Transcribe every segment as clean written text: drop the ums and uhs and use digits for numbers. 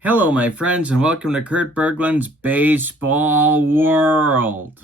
Hello, my friends, and welcome to Kurt Berglund's Baseball World.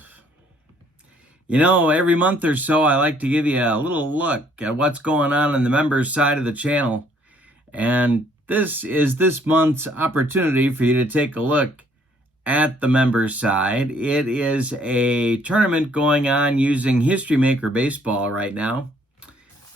You know, every month or so, I like to give you a little look at what's going on the members side of the channel. And this is this month's opportunity for you to take a look at the members side. It is a tournament going on using History Maker Baseball right now.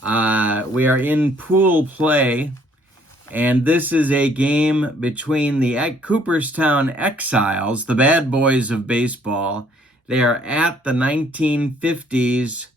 We are in pool play. And this is a game between the Cooperstown Exiles, the bad boys of baseball. They are at the 1950s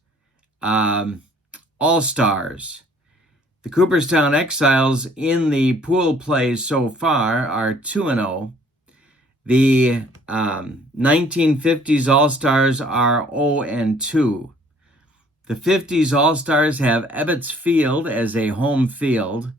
All-Stars. The Cooperstown Exiles in the pool play so far are 2-0. The 1950s All-Stars are 0-2. The 50s All-Stars have Ebbets Field as a home field.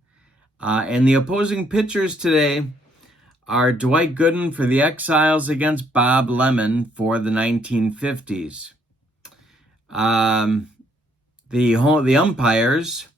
And the opposing pitchers today are Dwight Gooden for the Exiles against Bob Lemon for the 1950s. The umpires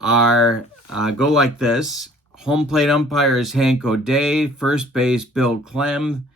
are go like this. Home plate umpire is Hank O'Day, first base Bill Clem,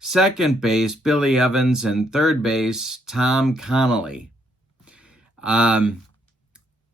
second base Billy Evans, and third base Tom Connolly.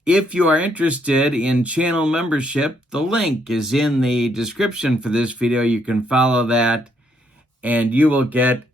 If you are interested in channel membership, the link is in the description for this video. You can follow that, and you will get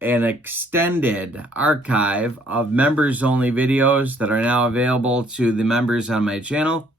an extended archive of members-only videos that are now available to the members on my channel.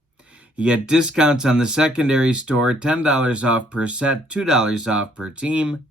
You get discounts on the secondary store, $10 off per set, $2 off per team,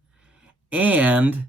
and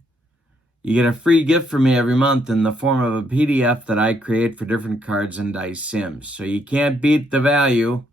you get a free gift from me every month in the form of a PDF that I create for different cards and dice sims. So you can't beat the value.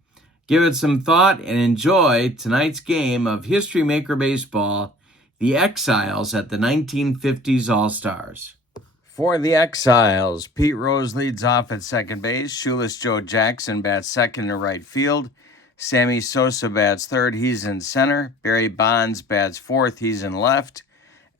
Give it some thought and enjoy tonight's game of History Maker Baseball, the Exiles at the 1950s All-Stars. For the Exiles, Pete Rose leads off at second base. Shoeless Joe Jackson bats second in right field. Sammy Sosa bats third. He's in center. Barry Bonds bats fourth. He's in left.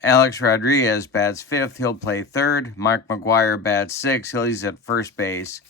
Alex Rodriguez bats fifth. He'll play third. Mark McGuire bats sixth. He's at first base.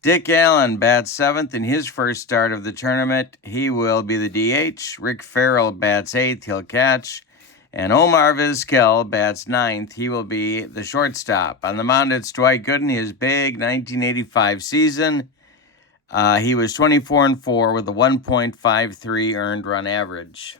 Dick Allen bats seventh in his first start of the tournament. He will be the DH. Rick Farrell bats eighth. He'll catch. And Omar Vizquel bats ninth. He will be the shortstop. On the mound, it's Dwight Gooden, his big 1985 season. He was 24-4 with a 1.53 earned run average.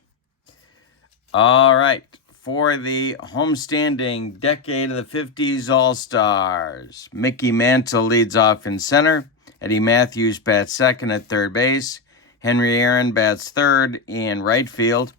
All right. For the homestanding decade of the 50s All-Stars, Mickey Mantle leads off in center. Eddie Matthews bats second at third base. Henry Aaron bats third in right field.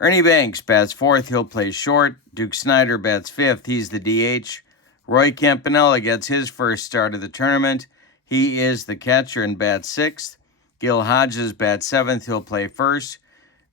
Ernie Banks bats fourth. He'll play short. Duke Snider bats fifth. He's the DH. Roy Campanella gets his first start of the tournament. He is the catcher and bats sixth. Gil Hodges bats seventh. He'll play first.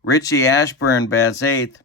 Richie Ashburn bats eighth.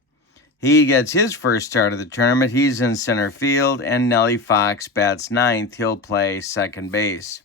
He gets his first start of the tournament. He's in center field. And Nellie Fox bats ninth. He'll play second base.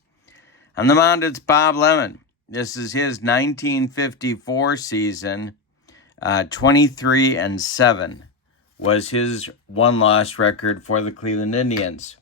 On the mound, it's Bob Lemon. This is his 1954 season. 23-7 was his one-loss record for the Cleveland Indians.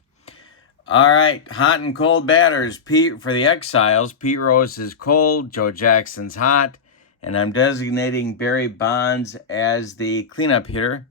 All right, hot and cold batters. Pete for the Exiles. Pete Rose is cold. Joe Jackson's hot. And I'm designating Barry Bonds as the cleanup hitter.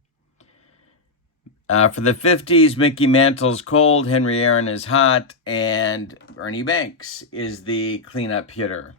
For the 50s, Mickey Mantle's cold, Henry Aaron is hot, and Ernie Banks is the cleanup hitter.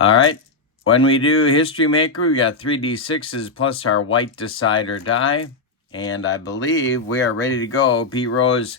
All right, when we do History Maker, we got 3D6s plus our white decider die. And I believe we are ready to go. Pete Rose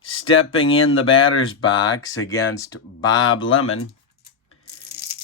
stepping in the batter's box against Bob Lemon.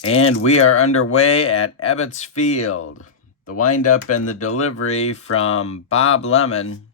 And we are underway at Ebbets Field. The windup and the delivery from Bob Lemon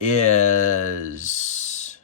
is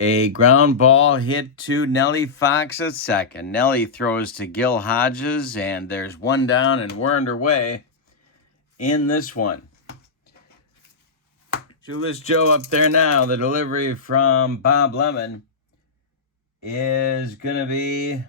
a ground ball hit to Nellie Fox at second. Nellie throws to Gil Hodges, and there's one down, and we're underway in this one. Shoeless Joe up there now. The delivery from Bob Lemon is going to be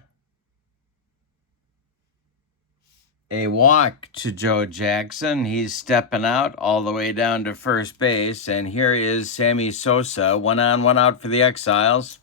a walk to Joe Jackson. He's stepping out all the way down to first base. And here is Sammy Sosa, 1 on, 1 out for the Exiles.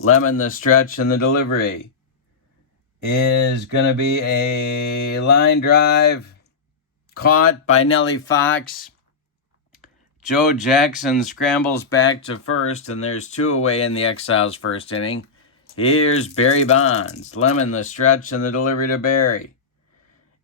Lemon, the stretch, and the delivery is going to be a line drive caught by Nellie Fox. Joe Jackson scrambles back to first, and there's 2 away in the Exiles' first inning. Here's Barry Bonds. Lemon, the stretch, and the delivery to Barry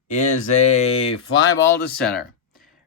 is a fly ball to center.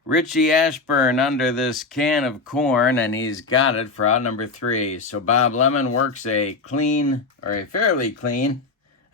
Richie Ashburn under this can of corn, and he's got it for out number 3. So Bob Lemon works a fairly clean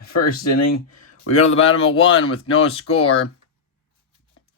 first inning. We go to the bottom of 1 with no score.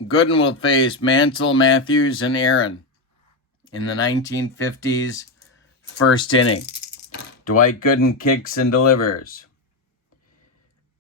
Gooden will face Mantle, Matthews, and Aaron in the 1950s first inning. Dwight Gooden kicks and delivers.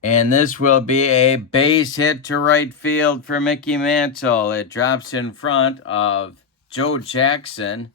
And this will be a base hit to right field for Mickey Mantle. It drops in front of Joe Jackson.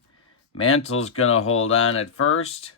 Mantle's going to hold on at first.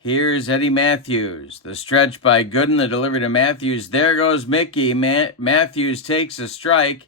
Here's Eddie Matthews. The stretch by Gooden, the delivery to Matthews. There goes Mickey. Matthews takes a strike.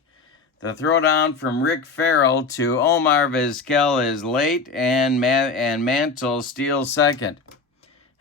The throwdown from Rick Farrell to Omar Vizquel is late, and Mantle steals second.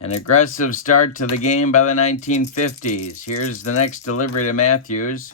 An aggressive start to the game by the 1950s. Here's the next delivery to Matthews.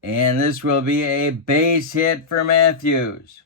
And this will be a base hit for Matthews.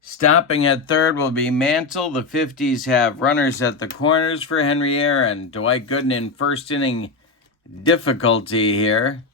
Stopping at third will be Mantle. The 50s have runners at the corners for Henry Aaron. Dwight Gooden in first inning difficulty here.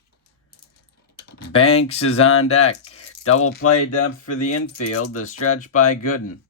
Banks is on deck. Double play depth for the infield. The stretch by Gooden.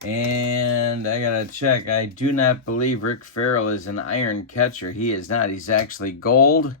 And I gotta check. I do not believe Rick Farrell is an iron catcher. He is not. He's actually gold.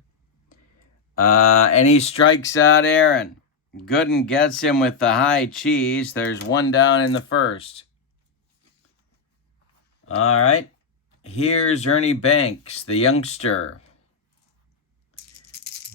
And he strikes out Aaron. Gooden gets him with the high cheese. There's 1 down in the first. All right. Here's Ernie Banks, the youngster.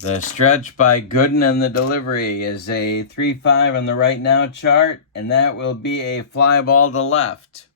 The stretch by Gooden and the delivery is a 3-5 on the right now chart, and that will be a fly ball to left.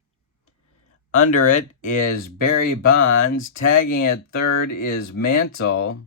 Under it is Barry Bonds. Tagging at third is Mantle.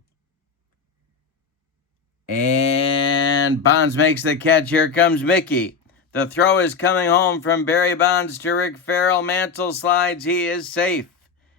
And Bonds makes the catch. Here comes Mickey. The throw is coming home from Barry Bonds to Rick Farrell. Mantle slides. He is safe.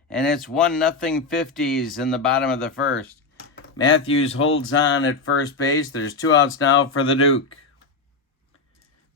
And it's 1-0 50s in the bottom of the first. Matthews holds on at first base. There's 2 outs now for the Duke.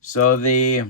So the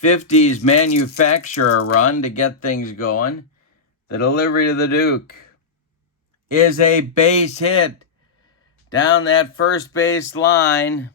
50s manufacture a run to get things going. The delivery to the Duke is a base hit down that first base line.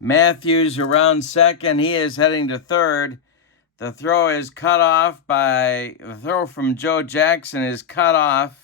Matthews around second. He is heading to third. The throw is cut off the throw from Joe Jackson is cut off.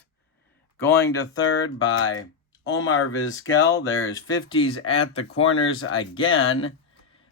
Going to third by Omar Vizquel. There's 50s at the corners again.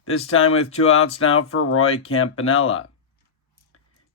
This time with 2 outs now for Roy Campanella.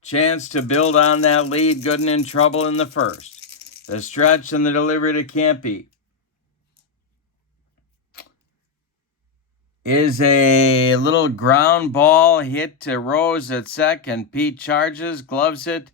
Chance to build on that lead. Gooden in trouble in the first. The stretch and the delivery to Campy is a little ground ball hit to Rose at second. Pete charges, gloves it,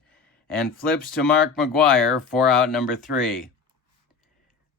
and flips to Mark McGuire for out number 3.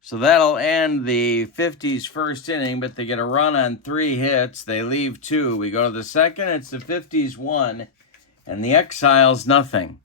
So that'll end the 50s first inning, but they get a run on 3 hits. They leave 2. We go to the second. It's the 50s 1, and the Exiles nothing.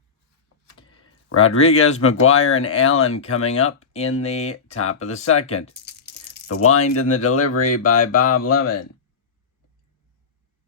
Rodriguez, McGuire, and Allen coming up in the top of the second. The wind and the delivery by Bob Lemon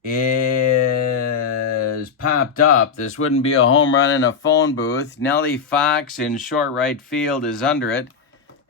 is popped up. This wouldn't be a home run in a phone booth. Nellie Fox in short right field is under it,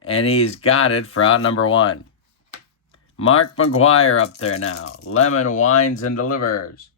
and he's got it for out number 1. Mark McGuire up there now. Lemon winds and delivers.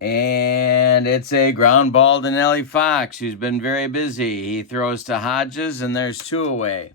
And it's a ground ball to Nellie Fox, who's been very busy. He throws to Hodges, and there's 2 away.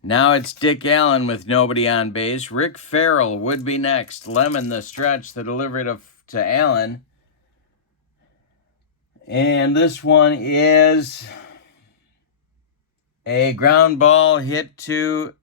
Now it's Dick Allen with nobody on base. Rick Farrell would be next. Lemon the stretch, the delivery to Allen. And this one is a ground ball hit to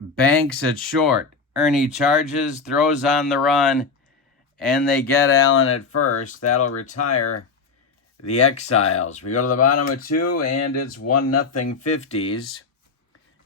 Banks at short. Ernie charges, throws on the run, and they get Allen at first. That'll retire the Exiles. We go to the bottom of 2, and it's 1-0 50s.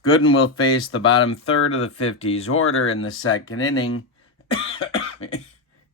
Gooden will face the bottom third of the 50s order in the second inning.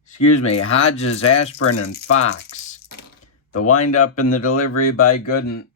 Excuse me, Hodges, Ashburn, and Fox. The windup and the delivery by Gooden.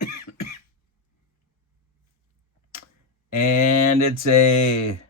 And it's a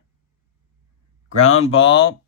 ground ball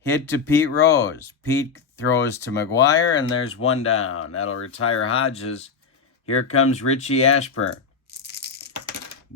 hit to Pete Rose. Pete throws to McGuire, and there's one down. That'll retire Hodges. Here comes Richie Ashburn.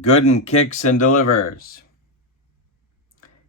Gooden kicks and delivers.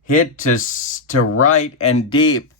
Hit to right and deep.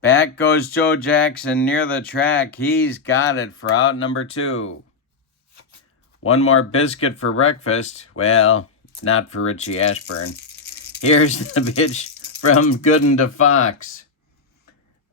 Back goes Joe Jackson near the track. He's got it for out number 2. One more biscuit for breakfast. Well, not for Richie Ashburn. Here's the pitch from Gooden to Fox.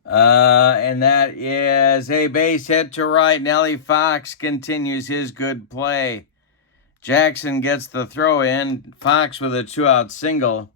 And that is a base hit to right. Nellie Fox continues his good play. Jackson gets the throw in. Fox with a 2-out single.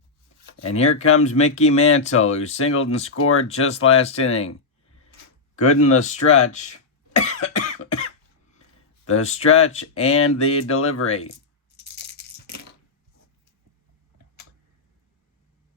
And here comes Mickey Mantle, who singled and scored just last inning. Gooden the stretch. The stretch and the delivery.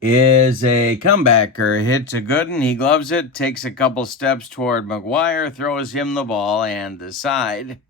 Is a comebacker hit to Gooden. He gloves it, takes a couple steps toward McGuire, throws him the ball, and the side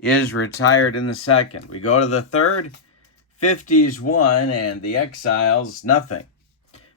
is retired in the second. We go to the third. 50s 1 and the Exiles nothing.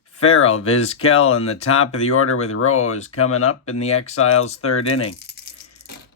Farrell, Vizquel in the top of the order with Rose coming up in the Exiles' third inning.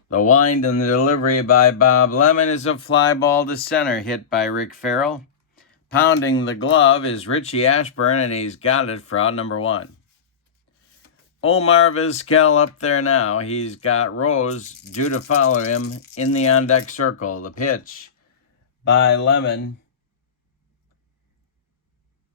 The wind and the delivery by Bob Lemon is a fly ball to center hit by Rick Farrell. Pounding the glove is Richie Ashburn, and he's got it for out number 1. Omar Vizquel up there now. He's got Rose due to follow him in the on-deck circle. The pitch by Lemon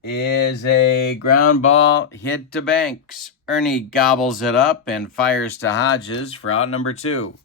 is a ground ball hit to Banks. Ernie gobbles it up and fires to Hodges for out number 2.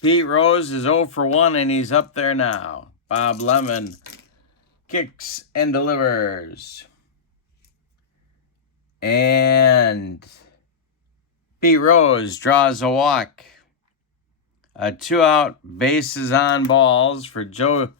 Pete Rose is 0 for 1, and he's up there now. Bob Lemon kicks and delivers. And Pete Rose draws a walk. A 2-out bases on balls for Joe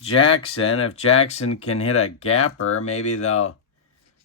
Jackson. If Jackson can hit a gapper, maybe they'll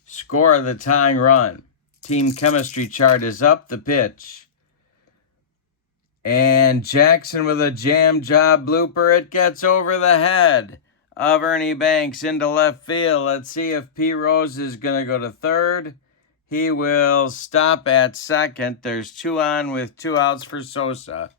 score the tying run. Team chemistry chart is up. The pitch. And Jackson with a jam job blooper. It gets over the head of Ernie Banks into left field. Let's see if Pete Rose is going to go to third. He will stop at second. There's 2 on with 2 outs for Sosa.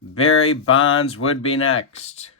Barry Bonds would be next.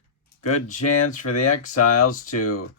Good chance for the Exiles to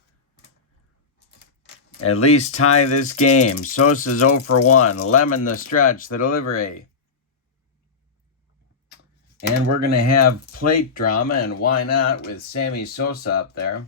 at least tie this game. Sosa's 0 for 1. Lemon the stretch, the delivery. And we're going to have plate drama, and why not, with Sammy Sosa up there.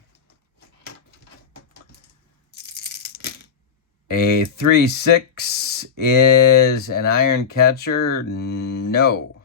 A 3-6 is an iron catcher. No.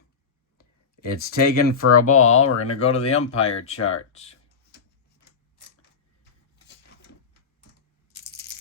It's taken for a ball. We're going to go to the umpire chart.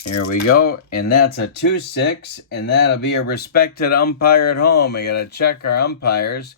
Here we go. And that's a 2-6. And that'll be a respected umpire at home. We got to check our umpires.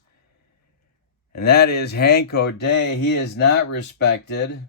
And that is Hank O'Day. He is not respected.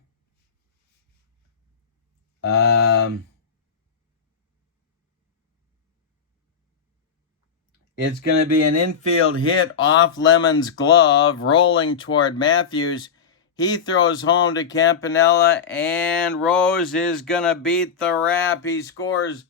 It's going to be an infield hit off Lemon's glove, rolling toward Matthews. He throws home to Campanella, and Rose is going to beat the rap. He scores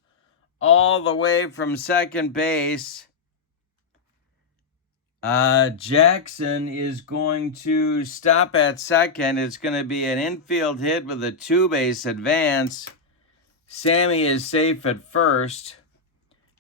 all the way from second base. Jackson is going to stop at second. It's going to be an infield hit with a 2-base advance. Sammy is safe at first.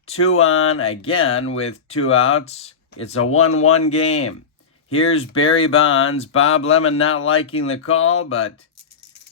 2 on again with 2 outs. It's a 1-1 game. Here's Barry Bonds. Bob Lemon not liking the call, but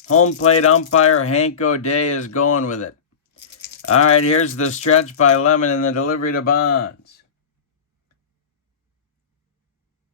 home plate umpire Hank O'Day is going with it. All right, here's the stretch by Lemon and the delivery to Bonds.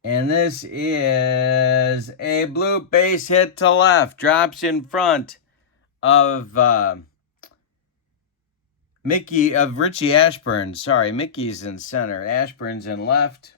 And this is a blue base hit to left. Drops in front of Richie Ashburn. Sorry, Mickey's in center. Ashburn's in left.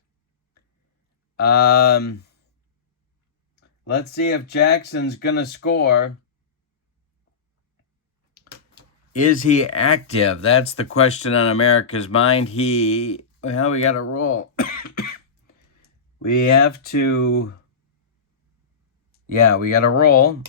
Let's see if Jackson's going to score. Is he active? That's the question on America's mind. Well, we got to roll. We got to roll.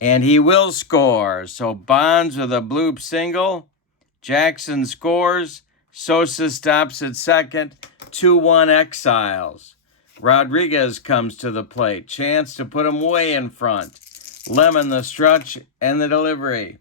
And he will score. So Bonds with a bloop single. Jackson scores. Sosa stops at second. 2-1 Exiles. Rodriguez comes to the plate. Chance to put him way in front. Lemon the stretch and the delivery.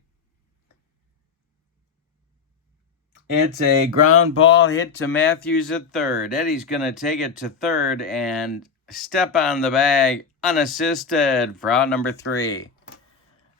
It's a ground ball hit to Matthews at third. Eddie's going to take it to third and step on the bag unassisted for out number 3.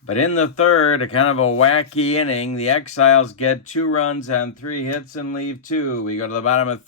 But in the third, a kind of a wacky inning, the Exiles get 2 runs on 3 hits and leave 2. We go to the bottom of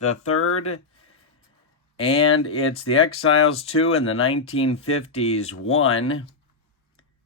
the third, and it's the Exiles 2 and the 1950s 1.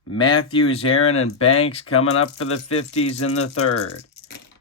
Matthews, Aaron, and Banks coming up for the 50s in the third.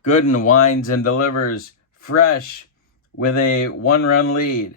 Gooden winds and delivers fresh with a 1-run lead.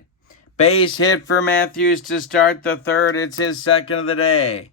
Base hit for Matthews to start the third. It's his second of the day.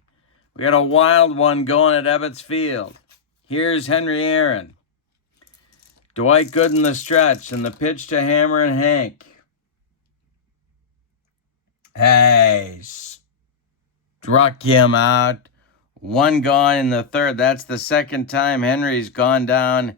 We got a wild one going at Ebbets Field. Here's Henry Aaron. Dwight Gooden the stretch and the pitch to Hammer and Hank. Hey, struck him out. 1 gone in the third. That's the second time Henry's gone down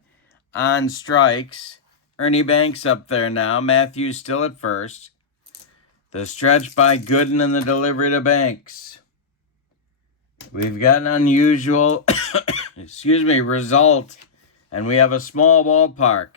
on strikes. Ernie Banks up there now. Matthews still at first. The stretch by Gooden and the delivery to Banks. We've got an unusual result, and we have a small ballpark.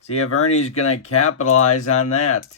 See if Ernie's going to capitalize on that.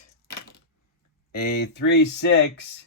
A 3-6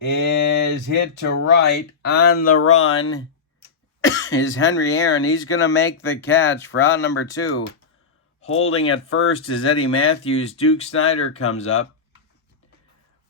is hit to right on the run. Is Henry Aaron. He's going to make the catch for out number 2. Holding at first is Eddie Matthews. Duke Snyder comes up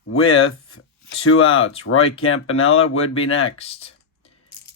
with 2 outs. Roy Campanella would be next.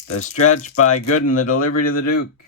The stretch by Gooden, the delivery to the Duke.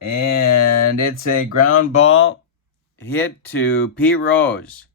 And it's a ground ball hit to Pete Rose.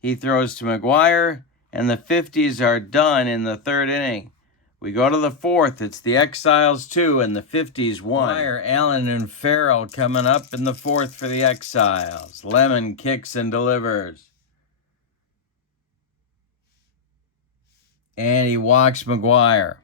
He throws to McGuire. And the 50s are done in the third inning. We go to the fourth. It's the Exiles 2 and the 50s 1. Meyer, Allen, and Farrell coming up in the fourth for the Exiles. Lemon kicks and delivers. And he walks McGuire.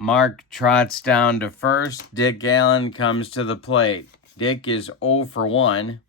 Mark trots down to first. Dick Allen comes to the plate. Dick is 0 for 1.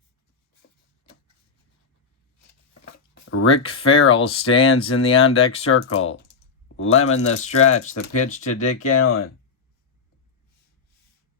Rick Farrell stands in the on-deck circle. Lemon the stretch. The pitch to Dick Allen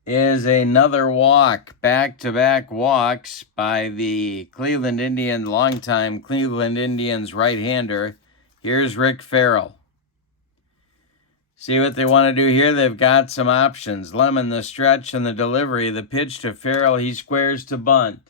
is another walk. Back-to-back walks by the longtime Cleveland Indians right-hander. Here's Rick Farrell. See what they want to do here? They've got some options. Lemon the stretch and the delivery. The pitch to Farrell. He squares to bunt.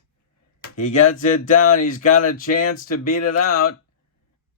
He gets it down. He's got a chance to beat it out.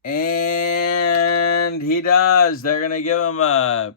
And he does. They're going to give him a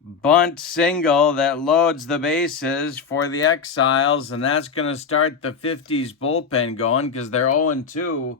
bunt single that loads the bases for the Exiles. And that's going to start the 50s bullpen going because they're 0-2.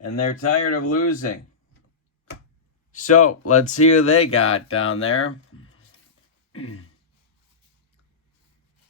And they're tired of losing. So let's see who they got down there.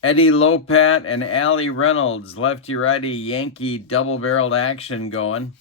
Eddie Lopat and Allie Reynolds, lefty-righty Yankee double-barreled action going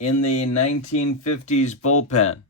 in the 1950s bullpen.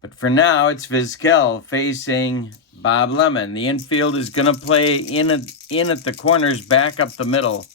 But for now, it's Vizquel facing Bob Lemon. The infield is going to play in at the corners, back up the middle.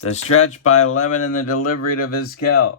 The stretch by Lemon and the delivery to Vizquel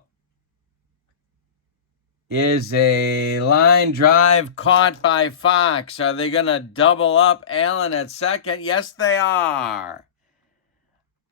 is a line drive caught by Fox. Are they going to double up Allen at second? Yes, they are.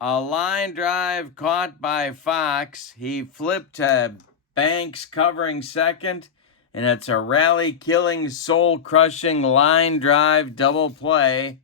A line drive caught by Fox. He flipped to Banks covering second, and it's a rally-killing, soul-crushing line drive double play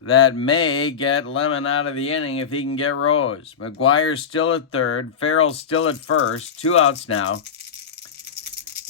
that may get Lemon out of the inning if he can get Rose. McGuire's still at third. Farrell's still at first. 2 outs now.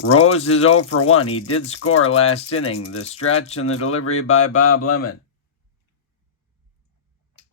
Rose is 0 for 1. He did score last inning. The stretch and the delivery by Bob Lemon.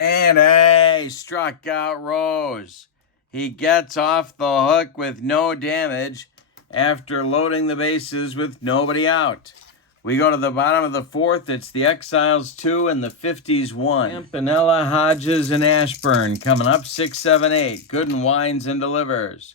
And struck out Rose. He gets off the hook with no damage after loading the bases with nobody out. We go to the bottom of the fourth. It's the Exiles 2 and the 50s 1. Campanella, Hodges, and Ashburn coming up 6, 7, 8. Gooden winds and delivers.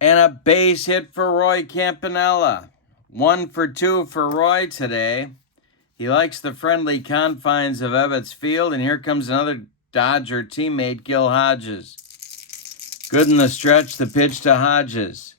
And a base hit for Roy Campanella. 1 for 2 for Roy today. He likes the friendly confines of Ebbets Field, and here comes another Dodger teammate, Gil Hodges. Good in the stretch, the pitch to Hodges.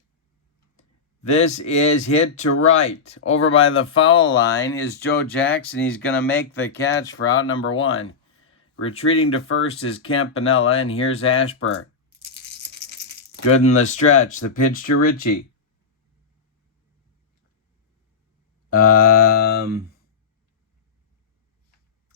This is hit to right. Over by the foul line is Joe Jackson. He's going to make the catch for out number 1. Retreating to first is Campanella, and here's Ashburn. Good in the stretch, the pitch to Ritchie. And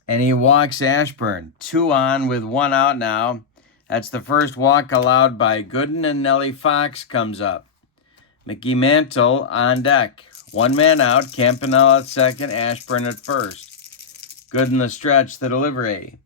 he walks Ashburn. 2 on with 1 out now. That's the first walk allowed by Gooden, and Nellie Fox comes up. Mickey Mantle on deck. 1 man out. Campanella at second. Ashburn at first. Good in the stretch, the delivery.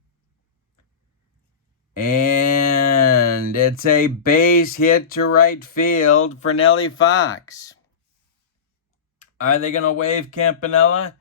And it's a base hit to right field for Nellie Fox. Are they going to wave Campanella?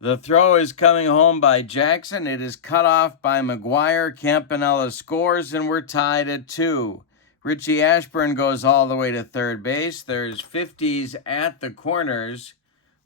The throw is coming home by Jackson. It is cut off by McGuire. Campanella scores, and we're tied at 2. Richie Ashburn goes all the way to third base. There's 50s at the corners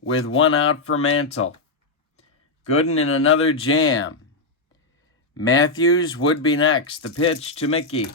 with 1 out for Mantle. Gooden in another jam. Matthews would be next. The pitch to Mickey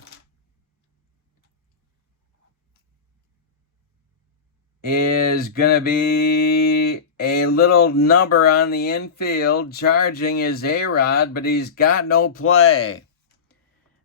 is going to be a little number on the infield. Charging is A-Rod, but he's got no play.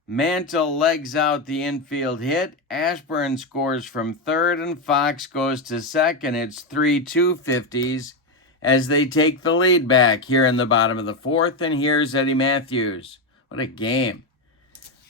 Mantle legs out the infield hit. Ashburn scores from third, and Fox goes to second. It's 3-2 50s as they take the lead back here in the bottom of the fourth, and here's Eddie Matthews. What a game.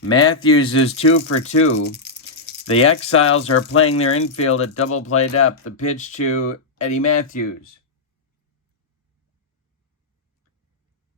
Matthews is 2 for 2. The Exiles are playing their infield at double play depth. The pitch to Eddie Matthews.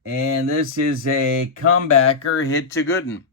And this is a comebacker hit to Gooden.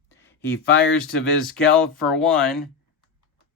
He fires to Vizquel for 1.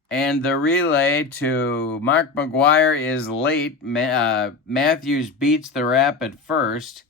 And the relay to Mark McGuire is late. Matthews beats the rap at first.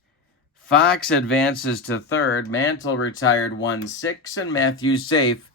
Fox advances to third. Mantle retired 1-6, and Matthews safe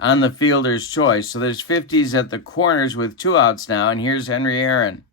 on the fielder's choice. So there's 50s at the corners with 2 outs now, and here's Henry Aaron.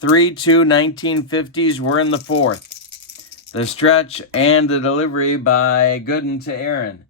3-2 1950s. We're in the fourth. The stretch and the delivery by Gooden to Aaron.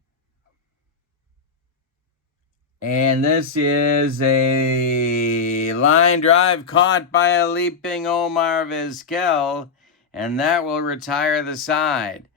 And this is a line drive caught by a leaping Omar Vizquel, and that will retire the side.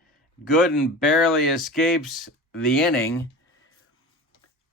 Gooden barely escapes the inning,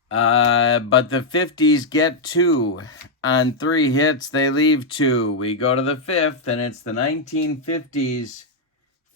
but the 50s get 2 on 3 hits. They leave 2. We go to the 5th, and it's the 1950s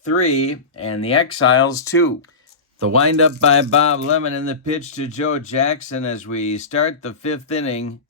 3 and the Exiles 2. The windup by Bob Lemon and the pitch to Joe Jackson as we start the 5th inning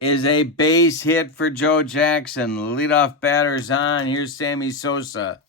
is a base hit for Joe Jackson. The leadoff batter's on. Here's Sammy Sosa.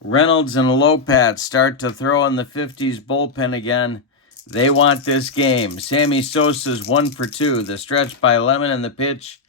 Reynolds and Lopat start to throw in the 50s bullpen again. They want this game. Sammy Sosa's 1 for 2. The stretch by Lemon and the pitch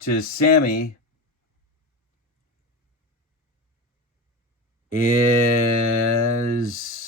to Sammy is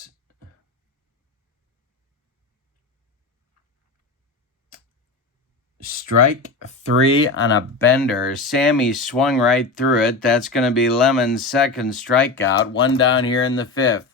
strike 3 on a bender. Sammy swung right through it. That's going to be Lemon's second strikeout. 1 down here in the 5th.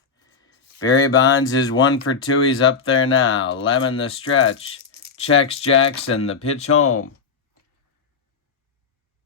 Barry Bonds is 1 for 2. He's up there now. Lemon the stretch. Checks Jackson. The pitch home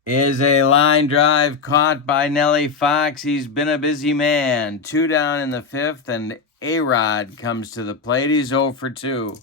is a line drive caught by Nellie Fox. He's been a busy man. 2 down in the 5th, and A-Rod comes to the plate. He's 0 for 2.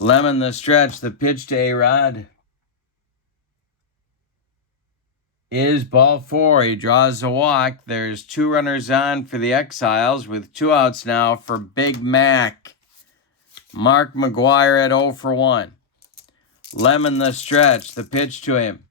Lemon the stretch. The pitch to A-Rod is ball 4. He draws a walk. There's 2 runners on for the Exiles with 2 outs now for Big Mac. Mark McGuire at 0 for 1. Lemon the stretch. The pitch to him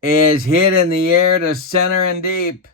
is hit in the air to center and deep.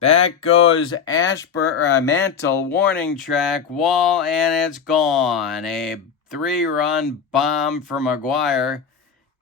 Back goes Mantle, warning track, wall, and it's gone. A 3-run bomb for McGuire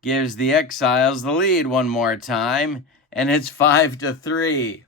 gives the Exiles the lead one more time, and it's 5-3.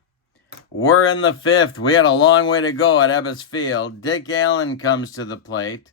We're in the 5th. We had a long way to go at Ebbets Field. Dick Allen comes to the plate.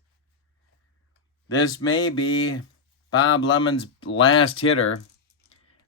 This may be Bob Lemon's last hitter.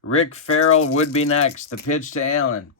Rick Farrell would be next. The pitch to Allen.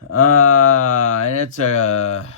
And it's a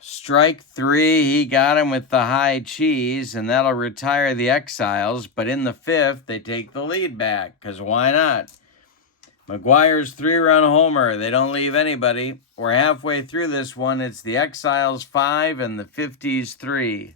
strike 3. He got him with the high cheese, and that'll retire the Exiles. But in the 5th, they take the lead back, because why not? McGuire's 3-run homer. They don't leave anybody. We're halfway through this one. It's the Exiles 5 and the 50s 3.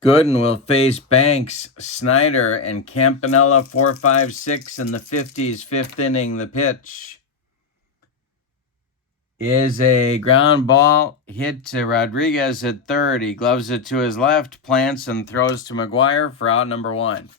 Gooden will face Banks, Snyder, and Campanella 4, 5, 6 in the 50s 5th inning. The pitch is a ground ball hit to Rodriguez at third. He gloves it to his left, plants, and throws to McGuire for out number 1.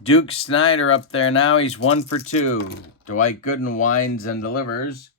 Duke Snyder up there now. He's 1 for 2. Dwight Gooden winds and delivers.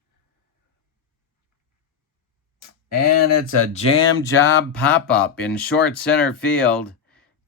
And it's a jam job pop-up in short center field.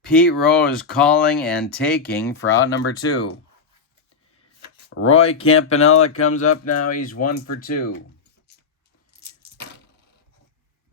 Pete Rose calling and taking for out number 2. Roy Campanella comes up now. He's 1 for 2.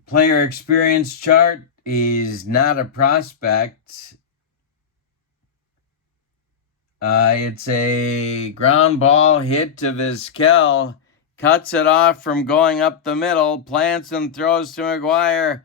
Player experience chart. He's not a prospect. It's a ground ball hit to Vizquel. Cuts it off from going up the middle. Plants and throws to McGuire.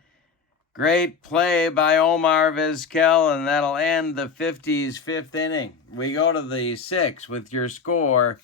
Great play by Omar Vizquel, and that'll end the 50s 5th inning. We go to the 6th with your score.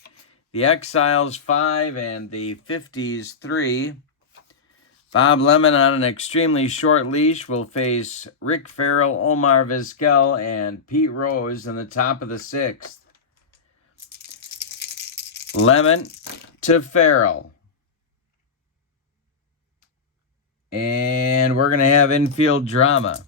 The Exiles 5 and the 50s 3. Bob Lemon on an extremely short leash will face Rick Farrell, Omar Vizquel, and Pete Rose in the top of the 6th. Lemon to Farrell. And we're going to have infield drama.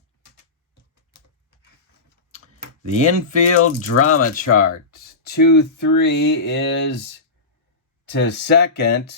The infield drama chart. 2-3 is to second.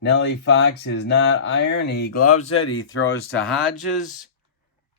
Nellie Fox is not iron. He gloves it. He throws to Hodges.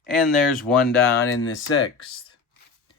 And there's one down in the 6th.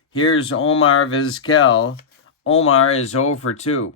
Here's Omar Vizquel. Omar is 0 for 2.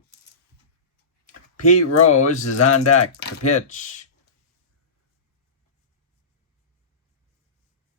Pete Rose is on deck. The pitch.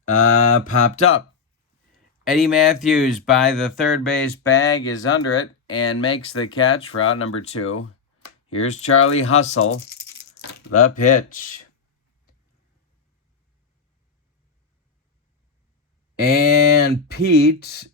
Popped up. Eddie Matthews by the third base bag is under it and makes the catch for out number 2. Here's Charlie Hustle. The pitch. And Pete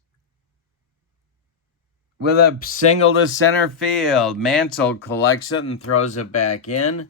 with a single to center field. Mantle collects it and throws it back in.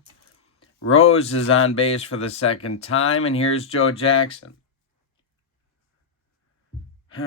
Rose is on base for the second time, and here's Joe Jackson. Do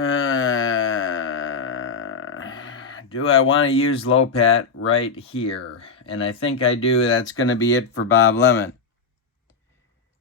I want to use Lopat right here? And I think I do. That's going to be it for Bob Lemon.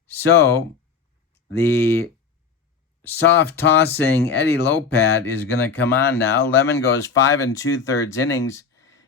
So, the soft tossing Eddie Lopat is going to come on now. Lemon goes 5 2/3 innings.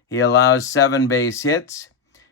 He allows 7 base hits.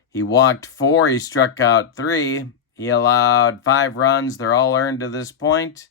He walked 4. He struck out 3. He allowed 5 runs. They're all earned to this point.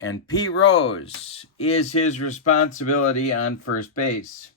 And Pete Rose is his responsibility on first base.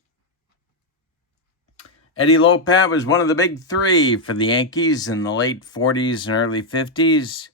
Eddie Lopat was one of the big 3 for the Yankees in the late 40s and early 50s.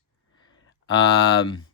In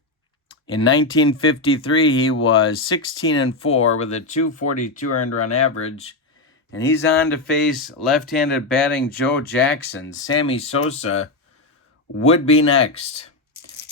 1953, he was 16-4 with a 242 earned run average. And he's on to face left-handed batting Joe Jackson. Sammy Sosa would be next.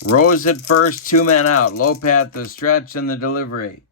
Rose at first, 2 men out. Lopat the stretch and the delivery.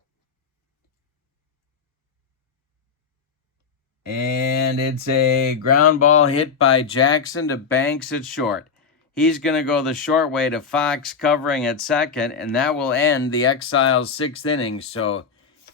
And it's a ground ball hit by Jackson to Banks at short. He's going to go the short way to Fox covering at second, and that will end the Exiles' 6th inning. So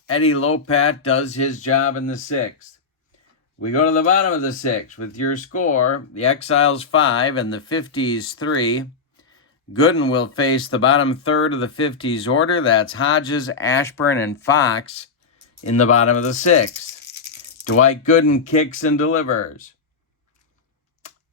Eddie Lopat does his job in the 6th. We go to the bottom of the 6th with your score. The Exiles 5 and the 50s 3. Gooden will face the bottom third of the 50s order. That's Hodges, Ashburn, and Fox in the bottom of the 6th. Dwight Gooden kicks and delivers.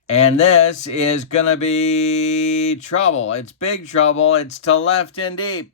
And this is going to be trouble. It's big trouble. It's to left and deep.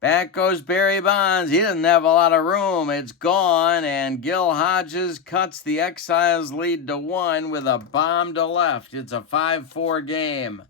Back goes Barry Bonds. He doesn't have a lot of room. It's gone, and Gil Hodges cuts the Exiles lead to 1 with a bomb to left. It's a 5-4 game.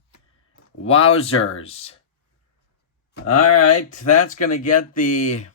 Wowzers. All right, that's going to get the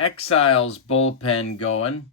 Exiles bullpen going.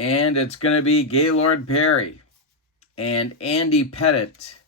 And it's going to be Gaylord Perry and Andy Pettit.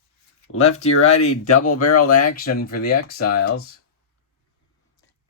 Lefty-righty double-barreled action for the Exiles.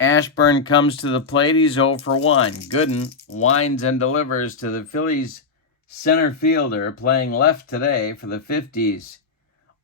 Ashburn comes to the plate. He's 0 for 1. Gooden winds and delivers to the Phillies center fielder playing left today for the 50s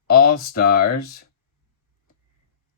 All-Stars.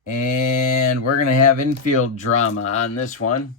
And we're going to have infield drama on this one.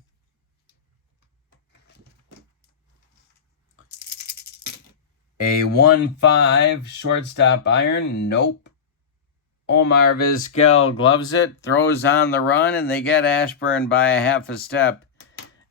A 1-5 shortstop iron. Nope. Omar Vizquel gloves it, throws on the run, and they get Ashburn by a half a step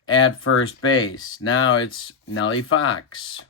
at first base. Now it's Nellie Fox.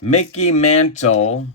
Mickey Mantle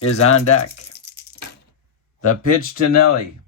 is on deck. The pitch to Nellie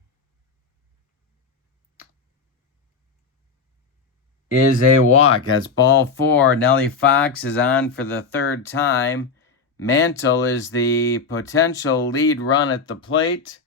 is a walk. That's ball 4. Nellie Fox is on for the 3rd time. Mantle is the potential lead run at the plate.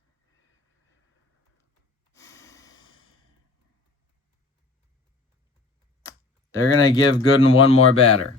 They're going to give Gooden one more batter.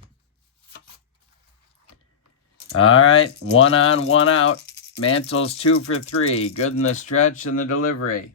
All right, 1 on, 1 out. Mantle's 2 for 3. Gooden the stretch and the delivery.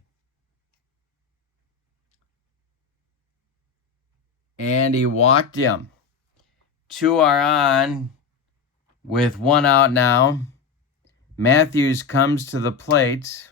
And he walked him. 2 are on with 1 out now. Matthews comes to the plate,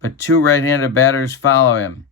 but 2 right-handed batters follow him.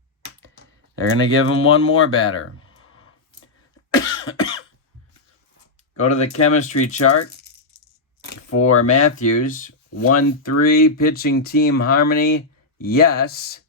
They're going to give him one more batter. Go to the chemistry chart for Matthews. 1-3 pitching team harmony. Yes.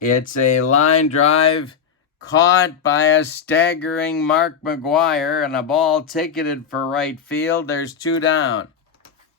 It's a line drive caught by a staggering Mark McGuire and a ball ticketed for right field. There's 2 down.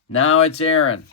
Now it's Aaron.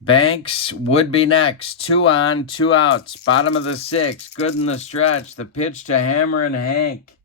Banks would be next. 2 on, 2 outs. Bottom of the 6th. Gooden the stretch. The pitch to Hammer and Hank.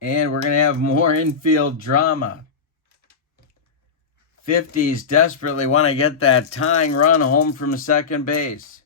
And we're going to have more infield drama. 50s desperately want to get that tying run home from second base.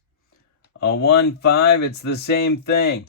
A 1-5, it's the same thing.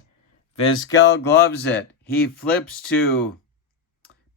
Vizquel gloves it. He flips to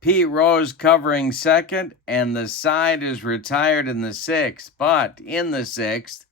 Pete Rose covering second, and the side is retired in the 6th. But in the 6th,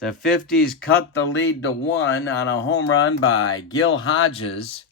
the 50s cut the lead to 1 on a home run by Gil Hodges.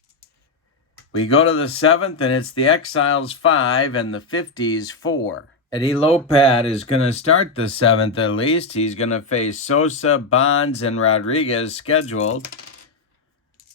We go to the 7th, and it's the Exiles 5 and the 50s 4. Eddie Lopat is going to start the 7th at least. He's going to face Sosa, Bonds, and Rodriguez scheduled.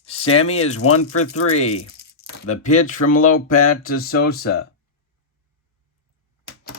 Sammy is 1 for 3. The pitch from Lopat to Sosa.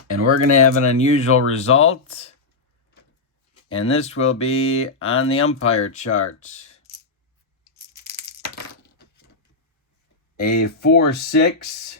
And we're going to have an unusual result. And this will be on the umpire chart. A 4-6.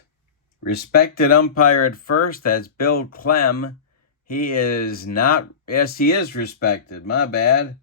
Respected umpire at first, that's Bill Clem. He is not, yes, he is respected, my bad.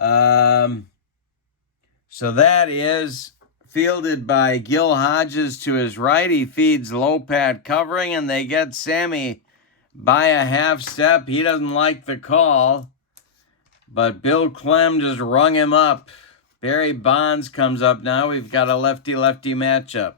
So that is fielded by Gil Hodges to his right. He feeds Lopat covering, and they get Sammy by a half step. He doesn't like the call, but Bill Clem just rung him up. Barry Bonds comes up now. We've got a lefty-lefty matchup.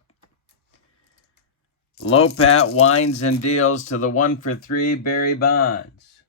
Lopat winds and deals to the 1 for 3 Barry Bonds.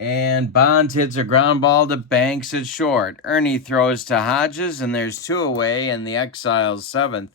And Bonds hits a ground ball to Banks at short. Ernie throws to Hodges, and there's 2 away in the Exiles 7th.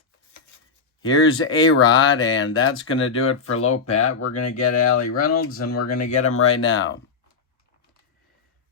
Here's A-Rod, and that's going to do it for Lopat. We're going to get Allie Reynolds, and we're going to get him right now.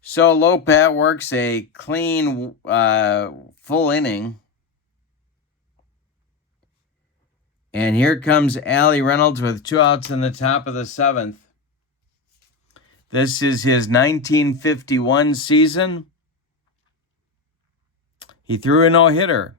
So Lopat works a clean full inning. And here comes Allie Reynolds with 2 outs in the top of the 7th. This is his 1951 season. He threw a no-hitter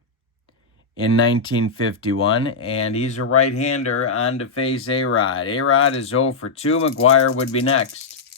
in 1951, and he's a right-hander on to face A-Rod. A-Rod is 0 for 2. McGuire would be next.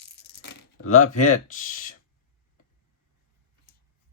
The pitch.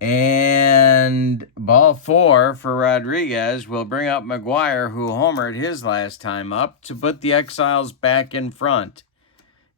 And ball 4 for Rodriguez will bring up McGuire, who homered his last time up, to put the Exiles back in front.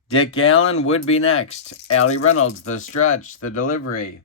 Dick Allen would be next. Allie Reynolds, the stretch, the delivery.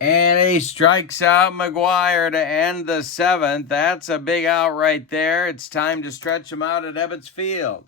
And he strikes out McGuire to end the 7th. That's a big out right there. It's time to stretch him out at Ebbets Field.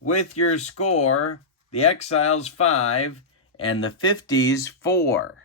With your score, the Exiles 5 and the 50s 4.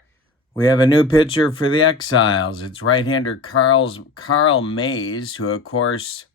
We have a new pitcher for the Exiles. It's right-hander Carl Mays, who, of course,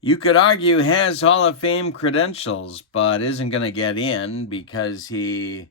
you could argue has Hall of Fame credentials, but isn't going to get in because he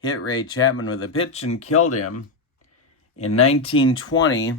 hit Ray Chapman with a pitch and killed him in 1920.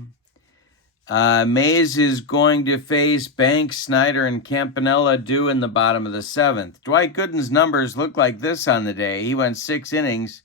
Mays is going to face Banks, Snyder, and Campanella due in the bottom of the 7th. Dwight Gooden's numbers look like this on the day. He went 6 innings,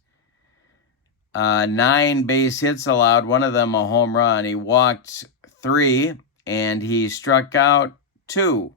9 base hits allowed, one of them a home run. He walked 3, and he struck out 2.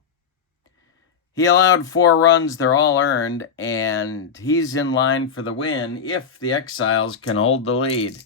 He allowed 4 runs, they're all earned, and he's in line for the win if the Exiles can hold the lead.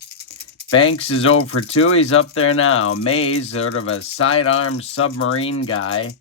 Banks is 0 for 2, he's up there now. Mays, sort of a sidearm submarine guy,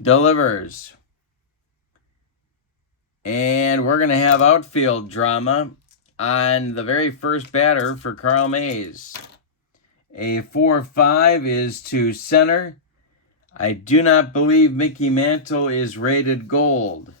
delivers. And we're going to have outfield drama on the very first batter for Carl Mays. A 4-5 is to center. I do not believe Mickey Mantle is rated gold.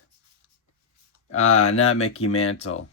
Not Mickey Mantle.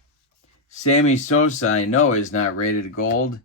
Sammy Sosa, I know, is not rated gold.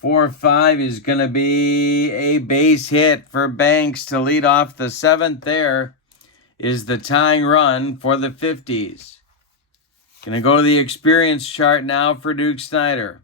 4-5 is going to be a base hit for Banks to lead off the 7th. There is the tying run for the 50s. Going to go to the experience chart now for Duke Snyder.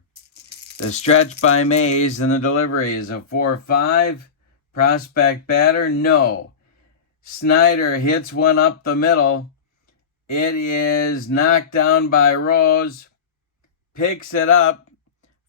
The stretch by Mays and the delivery is a 4-5. Prospect batter, no. Snyder hits one up the middle. It is knocked down by Rose. Picks it up.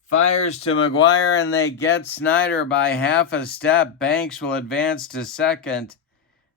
Fires to McGuire, and they get Snyder by half a step. Banks will advance to second.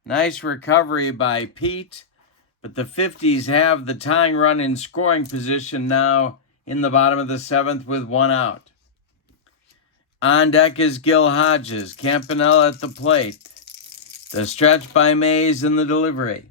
Nice recovery by Pete. But the 50s have the tying run in scoring position now in the bottom of the 7th with 1 out. On deck is Gil Hodges. Campanella at the plate. The stretch by Mays and the delivery.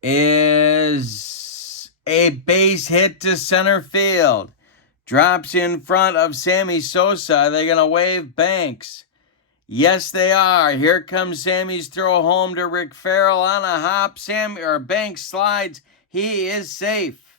Is a base hit to center field. Drops in front of Sammy Sosa. Are they going to wave Banks? Yes, they are. Here comes Sammy's throw home to Rick Farrell on a hop. Banks slides. He is safe.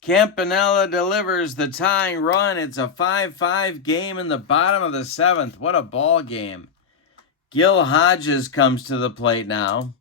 Campanella delivers the tying run. It's a 5-5 game in the bottom of the 7th. What a ball game. Gil Hodges comes to the plate now.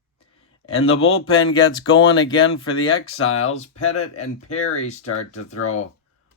And the bullpen gets going again for the Exiles. Pettit and Perry start to throw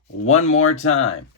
one more time.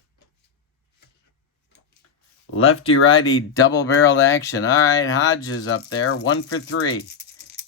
Lefty-righty double-barreled action. All right, Hodges up there, 1 for 3.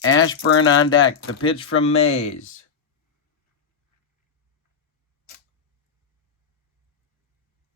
Ashburn on deck. The pitch from Mays.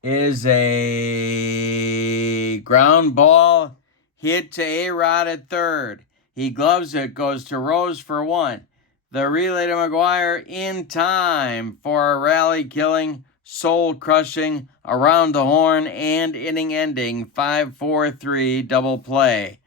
Is a ground ball hit to A-Rod at third. He gloves it, goes to Rose for 1. The relay to McGuire in time for a rally-killing, soul-crushing, around the horn and inning-ending 5-4-3 double play.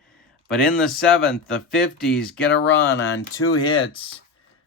But in the 7th, the 50s get a run on 2 hits.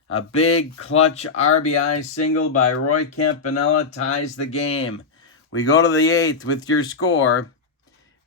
A big clutch RBI single by Roy Campanella ties the game. We go to the 8th with your score.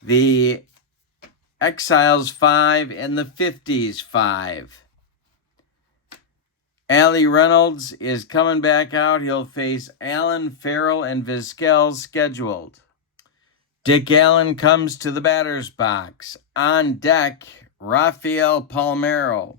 The Exiles 5 and the 50s 5. Allie Reynolds is coming back out. He'll face Allen, Farrell, and Vizquel scheduled. Dick Allen comes to the batter's box. On deck, Rafael Palmeiro.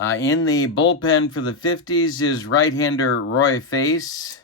In the bullpen for the 50s is right-hander Roy Face.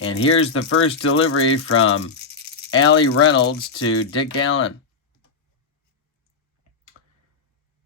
And here's the first delivery from Allie Reynolds to Dick Allen.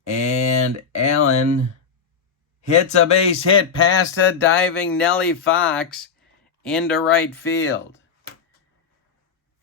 And Allen hits a base hit past a diving Nellie Fox into right field.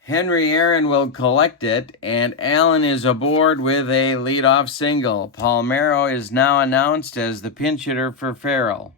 Henry Aaron will collect it, and Allen is aboard with a leadoff single. Palmeiro is now announced as the pinch hitter for Farrell.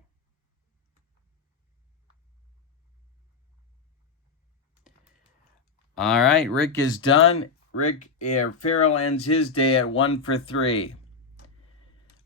All right, Rick is done. Farrell ends his day at 1 for 3.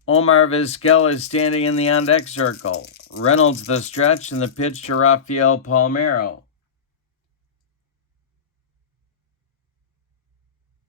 Omar Vizquel is standing in the on-deck circle. Reynolds the stretch and the pitch to Rafael Palmeiro.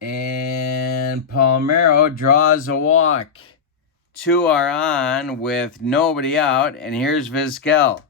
And Palmeiro draws a walk. 2 are on with nobody out, and here's Vizquel.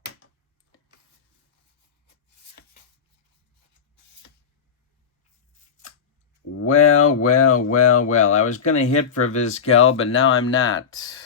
Well. I was going to hit for Vizquel, but now I'm not.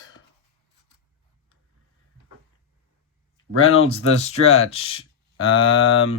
Reynolds the stretch. Yeah,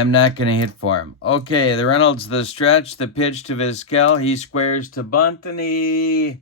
I'm not going to hit for him. Okay, the Reynolds the stretch, the pitch to Vizquel. He squares to bunt, and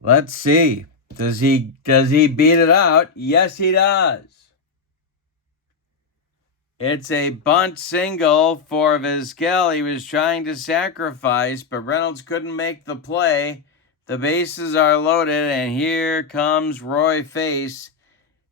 let's see. Does he beat it out? Yes, he does. It's a bunt single for Vizquel. He was trying to sacrifice, but Reynolds couldn't make the play. The bases are loaded, and here comes Roy Face.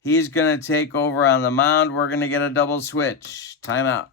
He's going to take over on the mound. We're going to get a double switch. Timeout.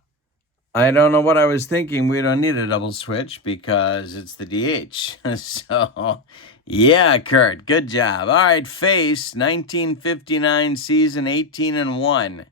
I don't know what I was thinking. We don't need a double switch because it's the DH. So, yeah, Kurt, good job. All right, Face, 1959 season, 18-1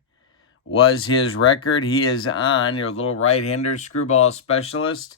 was his record. He is on, your little right-hander screwball specialist.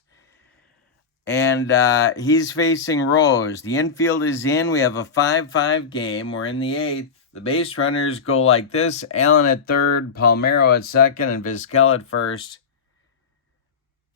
And he's facing Rose. The infield is in. We have a 5-5 game. We're in the 8th. The base runners go like this. Allen at third, Palmeiro at second, and Vizquel at first.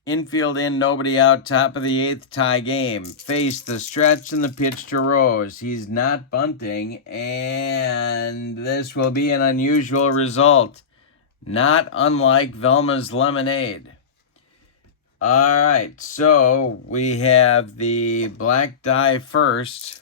Infield in, nobody out, top of the 8th, tie game. Face the stretch and the pitch to Rose. He's not bunting, and this will be an unusual result. Not unlike Velma's Lemonade. All right, so we have the black die first.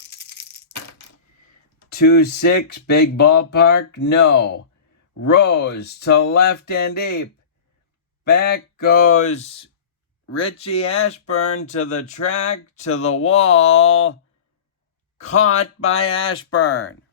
2-6, big ballpark, no. Rose to left and deep. Back goes Richie Ashburn to the track, to the wall. Caught by Ashburn.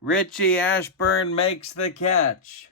Richie Ashburn makes the catch.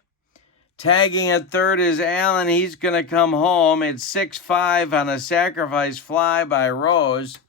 Tagging at third is Allen. He's going to come home. It's 6-5 on a sacrifice fly by Rose.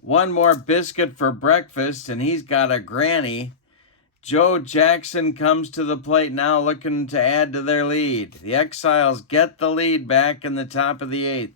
One more biscuit for breakfast, and he's got a granny. Joe Jackson comes to the plate now looking to add to their lead. The Exiles get the lead back in the top of the 8th.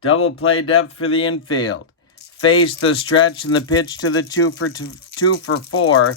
Double play depth for the infield. Face the stretch and the pitch to the 2 for 4.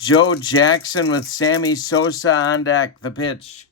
Joe Jackson with Sammy Sosa on deck. The pitch.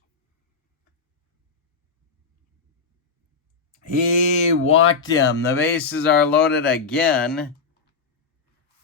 He walked him. The bases are loaded again.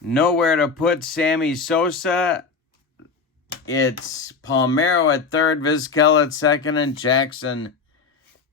Nowhere to put Sammy Sosa. It's Palmeiro at third, Vizquel at second, and Jackson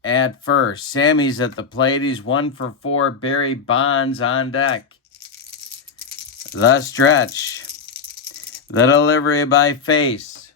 at first. Sammy's at the plate. He's 1 for 4. Barry Bonds on deck. The stretch. The delivery by Face.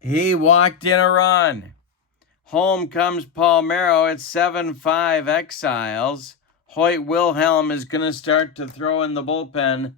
He walked in a run. Home comes Palmeiro at 7-5 Exiles. Hoyt Wilhelm is going to start to throw in the bullpen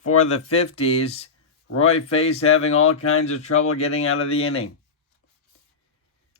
for the 50s. Roy Face having all kinds of trouble getting out of the inning.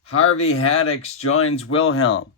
Harvey Haddix joins Wilhelm.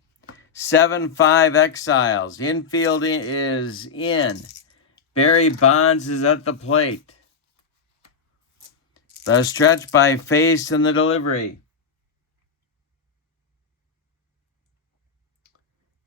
7-5 Exiles. Infield is in. Barry Bonds is at the plate. The stretch by Face and the delivery.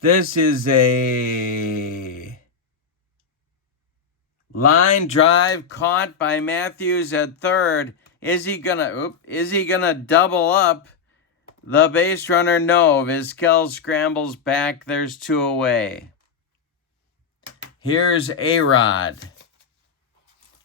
This is a line drive caught by Matthews at third. Is he gonna double up The base runner, no. Vizquel scrambles back. There's 2 away. Here's A-Rod.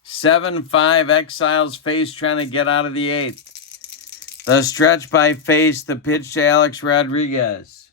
7-5 Exiles face trying to get out of the 8th. The stretch by face, the pitch to Alex Rodriguez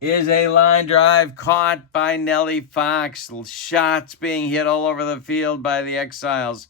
is a line drive caught by Nelly Fox. Shots being hit all over the field by the Exiles.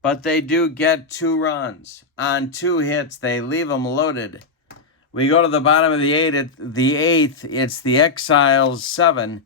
But they do get 2 runs on 2 hits. They leave them loaded. We go to the bottom of the 8th. It's the Exiles 7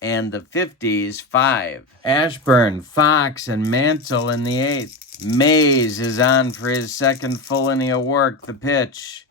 and the 50s 5. Ashburn, Fox, and Mantle in the 8th. Mays is on for his 2nd full inning of work. The pitch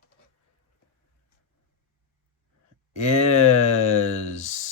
is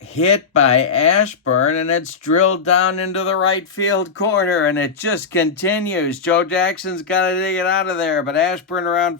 hit by Ashburn, and it's drilled down into the right field corner, and it just continues. Joe Jackson's got to dig it out of there, but Ashburn around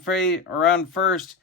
first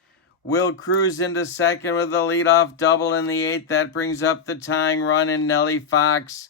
will cruise into second with a leadoff double in the 8th. That brings up the tying run in Nelly Fox.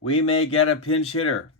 We may get a pinch hitter.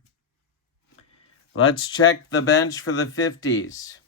Let's check the bench for the 50s.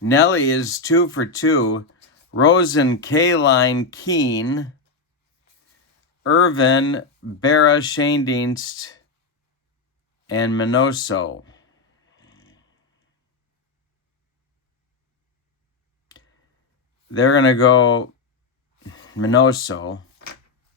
Nelly is 2 for 2. Rosen, Kaline, Keene, Irvin, Berra, Schoendienst, and Minoso. They're going to go Minoso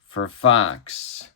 for Fox.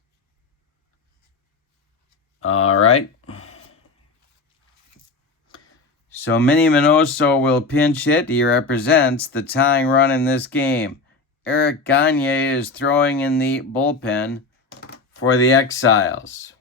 All right. So Minnie Minoso will pinch hit. He represents the tying run in this game. Eric Gagne is throwing in the bullpen for the Exiles.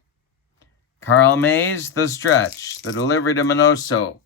Carl Mays, the stretch. The delivery to Minoso.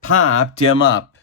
Popped him up.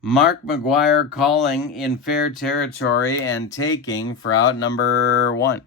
Mark McGuire calling in fair territory and taking for out number 1.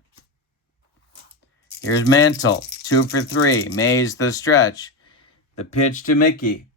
Here's Mantle, 2 for 3. Mays the stretch. The pitch to Mickey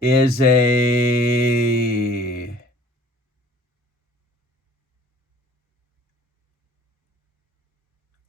is a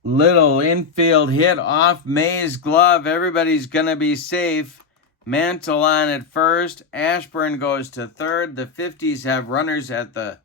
little infield hit off Mays' glove. Everybody's going to be safe. Mantle on at first. Ashburn goes to third. The 50s have runners at the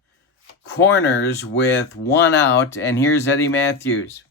corners with 1 out, and here's Eddie Matthews.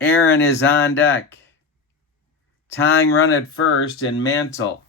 Aaron is on deck. Tying run at first in Mantle.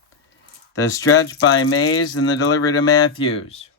The stretch by Mays and the delivery to Matthews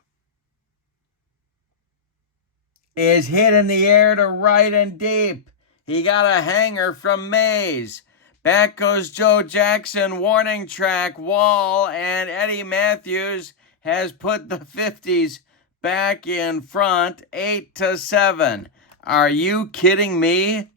is hit in the air to right and deep. He got a hanger from Mays. Back goes Joe Jackson, warning track, wall, and Eddie Matthews has put the 50s back in front, 8-7. Are you kidding me?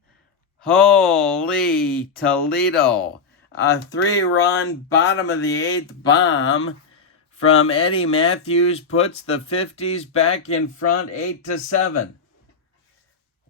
Holy Toledo. A 3-run bottom of the 8th bomb from Eddie Matthews puts the 50s back in front, 8-7.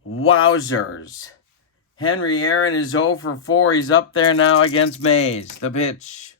Wowzers. Henry Aaron is 0 for 4. He's up there now against Mays. The pitch.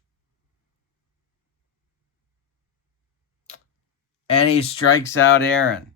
And he strikes out Aaron.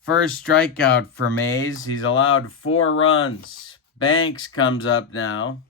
First strikeout for Mays. He's allowed 4 runs. Banks comes up now.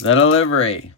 The delivery.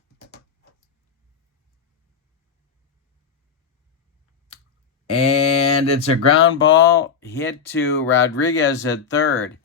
And it's a ground ball hit to Rodriguez at third.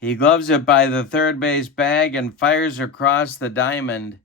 He gloves it by the third base bag and fires across the diamond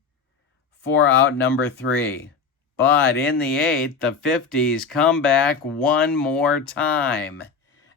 for out number 3. But in the 8th, the 50s come back one more time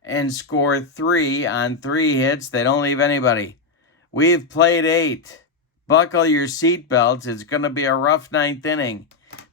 and score 3 on 3 hits. They don't leave anybody. We've played 8. Buckle your seatbelts. It's going to be a rough 9th inning.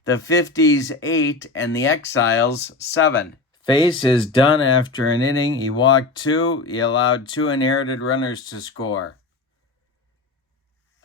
The 50s 8 and the Exiles 7. Face is done after an inning. He walked 2. He allowed 2 inherited runners to score.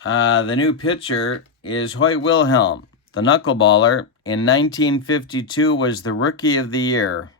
The new pitcher is Hoyt Wilhelm. The knuckleballer in 1952 was the Rookie of the Year.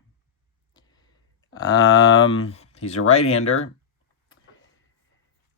He's a right-hander.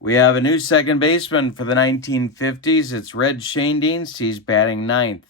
We have a new second baseman for the 1950s. It's Red Schoendienst. He's batting 9th.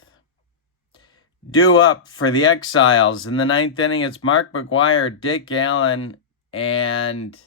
Due up for the Exiles in the 9th inning, it's Mark McGwire, Dick Allen, and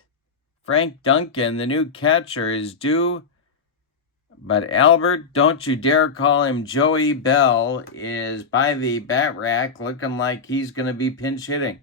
Frank Duncan. The new catcher is due, but Albert, don't you dare call him Joey Bell, is by the bat rack looking like he's going to be pinch hitting.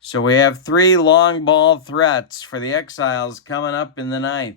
So we have 3 long ball threats for the Exiles coming up in the 9th.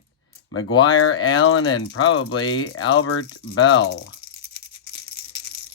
McGwire, Allen, and probably Albert Bell.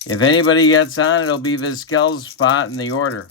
If anybody gets on, it'll be Vizquel's spot in the order.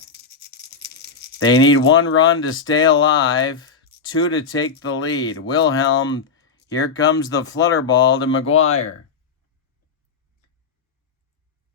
They need 1 run to stay alive, 2 to take the lead. Wilhelm, here comes the flutter ball to McGwire.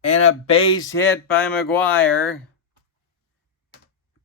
And a base hit by McGwire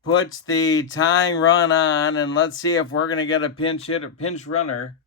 puts the tying run on, and let's see if we're going to get a pinch runner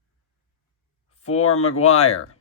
for McGwire.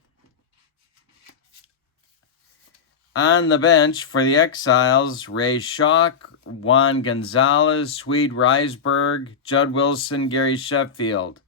On the bench for the Exiles, Ray Schock, Juan Gonzalez, Swede Reisberg, Judd Wilson, Gary Sheffield.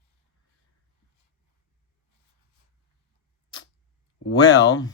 Well,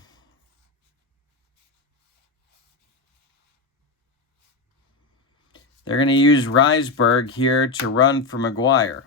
they're going to use Reisberg here to run for McGwire.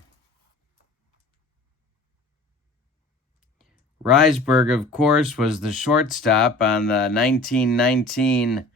Reisberg, of course, was the shortstop on the 1919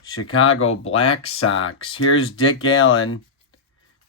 Chicago Black Sox. Here's Dick Allen.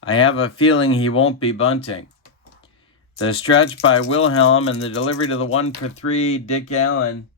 I have a feeling he won't be bunting. The stretch by Wilhelm and the delivery to the 1-for-3 Dick Allen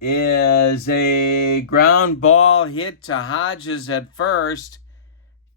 is a ground ball hit to Hodges at first.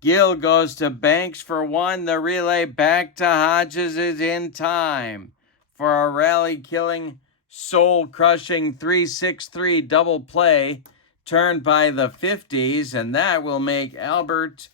Gill goes to Banks for 1. The relay back to Hodges is in time for a rally-killing, soul-crushing 3-6-3 double play turned by the 50s, and that will make Albert,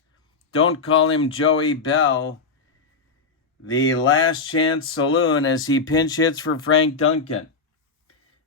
don't call him Joey Bell, the last chance saloon as he pinch hits for Frank Duncan.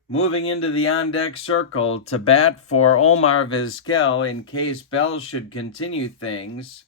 Moving into the on-deck circle to bat for Omar Vizquel in case Bell should continue things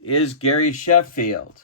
is Gary Sheffield.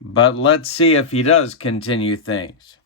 But let's see if he does continue things.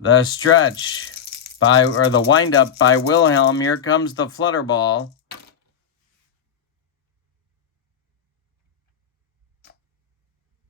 The stretch the windup by Wilhelm. Here comes the flutter ball.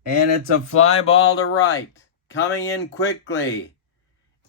And it's a fly ball to right. Coming in quickly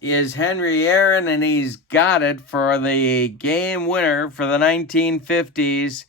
is Henry Aaron, and he's got it for the game winner for the 1950s,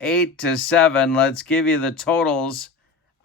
8-7. Let's give you the totals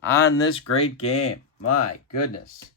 on this great game. My goodness.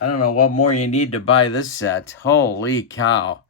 I don't know what more you need to buy this set. Holy cow.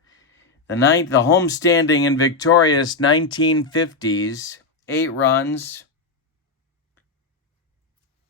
The homestanding and victorious 1950s, 8 runs,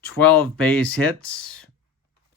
12 base hits,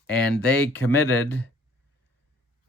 and they committed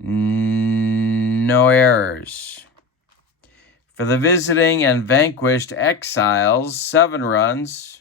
no errors. For the visiting and vanquished Exiles, 7 runs,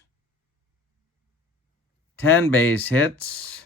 10 base hits,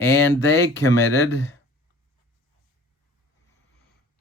and they committed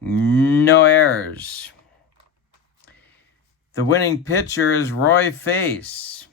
no errors. The winning pitcher is Roy Face.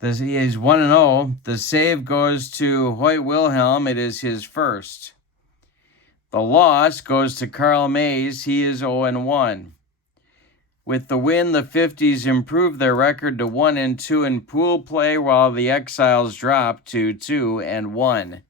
He is 1-0. The save goes to Hoyt Wilhelm. It is his first. The loss goes to Carl Mays. He is 0-1. With the win, the 50s improved their record to 1-2 in pool play, while the Exiles dropped to 2-1.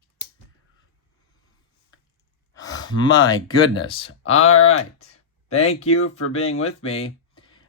My goodness. All right. Thank you for being with me.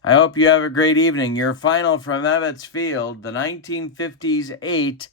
I hope you have a great evening. Your final from Ebbets Field, the 1950s 8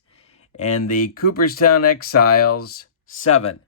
and the Cooperstown Exiles 7.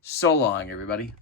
So long, everybody.